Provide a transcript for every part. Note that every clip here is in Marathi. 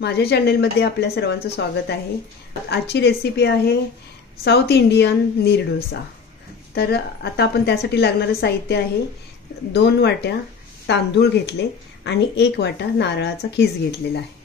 माझ्या चॅनलमध्ये आपल्या सर्वांचं स्वागत आहे। आजची रेसिपी आहे साऊथ इंडियन नीर डोसा। तर आता आपण त्यासाठी लागणारे साहित्य आहे 2 वाट्या तांदूळ घेतले आणि 1 वाटा नारळाचा खीस घेतलेला आहे।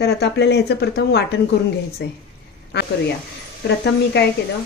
तर आता आपल्याला ह्याचं प्रथम वाटण करून घ्यायचं आहे। करूया। प्रथम मी काय केलं,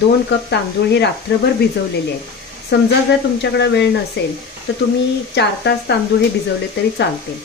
2 कप तांदूळ हे रात्रभर भिजवलेले आहेत। समजा जर तुमच्याकडे वेळ नसेल तर तुम्ही 4 तास तांदूळ हे भिजवले तरी चालते।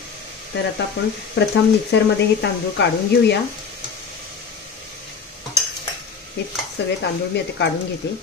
तर आता आपण प्रथम मिक्सर मध्ये हे तांदूळ काढून घेऊया। हे सगळे तांदूळ मी आता काढून घेते।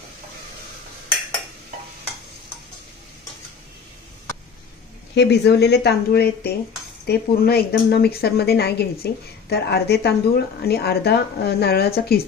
हे भिजवलेले तांदूळ आहेत ते पूर्ण एकदम न मिक्सर मध्ये नाही घ्यायचे, तर अर्धे तांदूळ आणि अर्धा नारळाचा खीस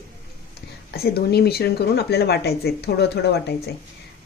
असे दोन्ही मिश्रण करून आपल्याला वाटायचे, थोडं थोडं वाटायचंय।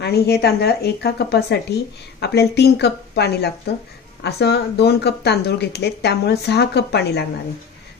आणि हे तांदूळ एका कपासाठी आपल्याला 3 कप पाणी लागतं। असं 2 कप तांदूळ घेतले त्यामुळे 6 कप पाणी लागणार आहे।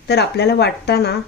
तर आपल्याला वाटताना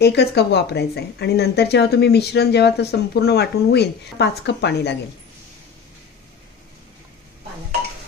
1च कप वापरायचा आहे आणि नंतर जेव्हा तुम्ही मिश्रण जेव्हा संपूर्ण वाटून होईल 5 कप पाणी लागेल।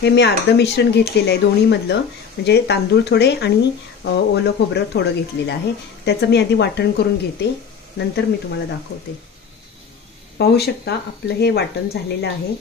हे मी अर्ध मिश्रण घेतलेलं आहे दोन्ही मधलं, म्हणजे तांदूळ थोडे आणि ओलं खोबरं थोडं घेतलेलं आहे। त्याचं मी आधी वाटण करून घेते, नंतर मी तुम्हाला दाखवते। पाहू शकता आपलं हे वाटण झालेलं आहे।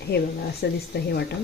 हे बघा असं दिसतं हे वाटण।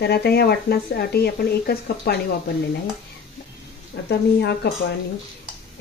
तर आता ह्या वाटणासाठी आपण 1च कप पाणी वापरलेलं आहे। आता मी ह्या कपाने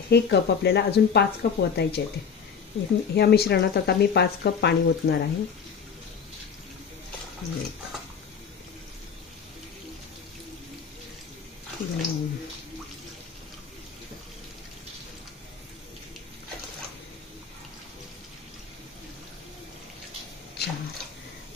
हे कप आपल्याला अजून 5 कप ओतायचे आहेत। ह्या मिश्रणात आता मी 5 कप पाणी ओतणार आहे।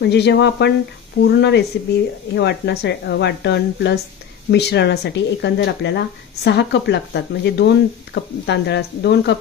म्हणजे जेव्हा आपण पूर्ण रेसिपी हे वाटण प्लस मिश्रणासाठी एकंदर आपल्याला 6 कप लागतात, म्हणजे 2 कप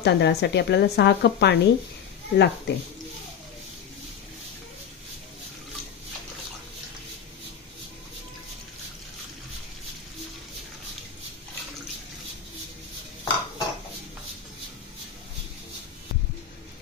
तांदळासाठी आपल्याला 6 कप पाणी लागते।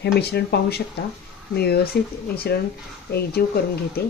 हे मिश्रण पाहू शकता, मी व्यवस्थित मिश्रण एकजीव करून घेते।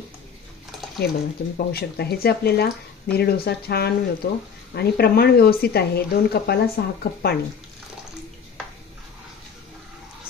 हे बघा तुम्ही पाहू शकता, ह्याचे आपल्याला नीर डोसा छान होतो आणि प्रमाण व्यवस्थित आहे। 2 कपाला 6 कप पाणी।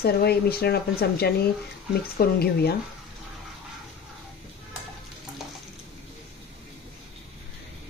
सर्व मिश्रण आपण चमच्याने मिक्स करून घेऊया।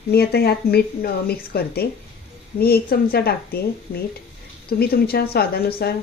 मी आता ह्यात मीठ मिक्स करते। मी 1 चमचा टाकते मीठ, तुम्ही तुमच्या स्वादानुसार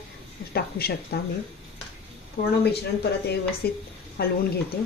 टाकू शकता। मी पूर्ण मिश्रण परत व्यवस्थित हलवून घेते।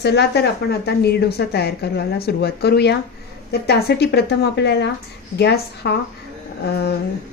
चला तर आपण आता नीर डोसा तयार करायला सुरुवात करूया। तर त्यासाठी प्रथम आपल्याला गॅस हा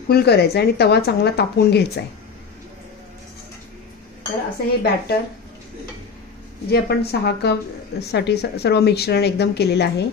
फुल करायचा आणि तवा चांगला तापवून घ्यायचा आहे। तर असं हे बॅटर जे आपण 6 कप साठी सर्व मिश्रण एकदम केलेलं आहे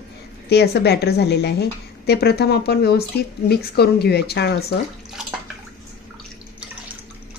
ते असं बॅटर झालेलं आहे। ते प्रथम आपण व्यवस्थित मिक्स करून घेऊया छान असं।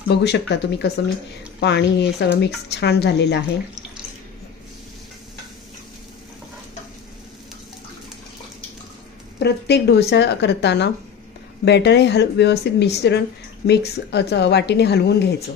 बघू शकता तुम्ही कसं मी पाणी हे सगळं मिक्स छान झालेलं आहे। प्रत्येक डोसा करताना बॅटर हे व्यवस्थित मिश्रण मिक्स वाटीने हलवून घ्यायचं।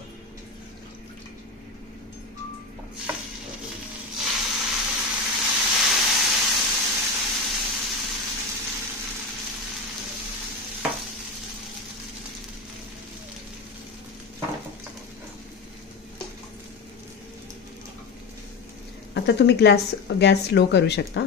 आता तुम्ही गॅस स्लो करू शकता।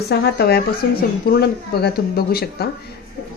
डोसा हा तव्यापासून संपूर्ण बघा तुम्ही बघू शकता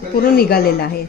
पूर्ण निघालेला आहे।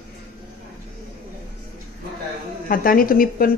हाताने तुम्ही पण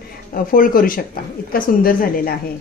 फोल्ड करू शकता, इतका सुंदर झालेला आहे।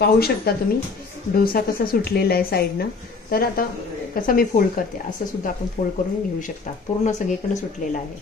पाहू शकता तुम्ही डोसा कसा सुटलेला आहे साइडनं। तर आता कसा मी फोल्ड करते असं सुद्धा आपण फोल्ड करून घेऊ शकता। पूर्ण सगळीकडे सुटलेला आहे।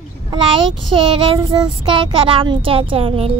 लाईक शेअर आणि सबस्क्राईब करा आमच्या चॅनेल.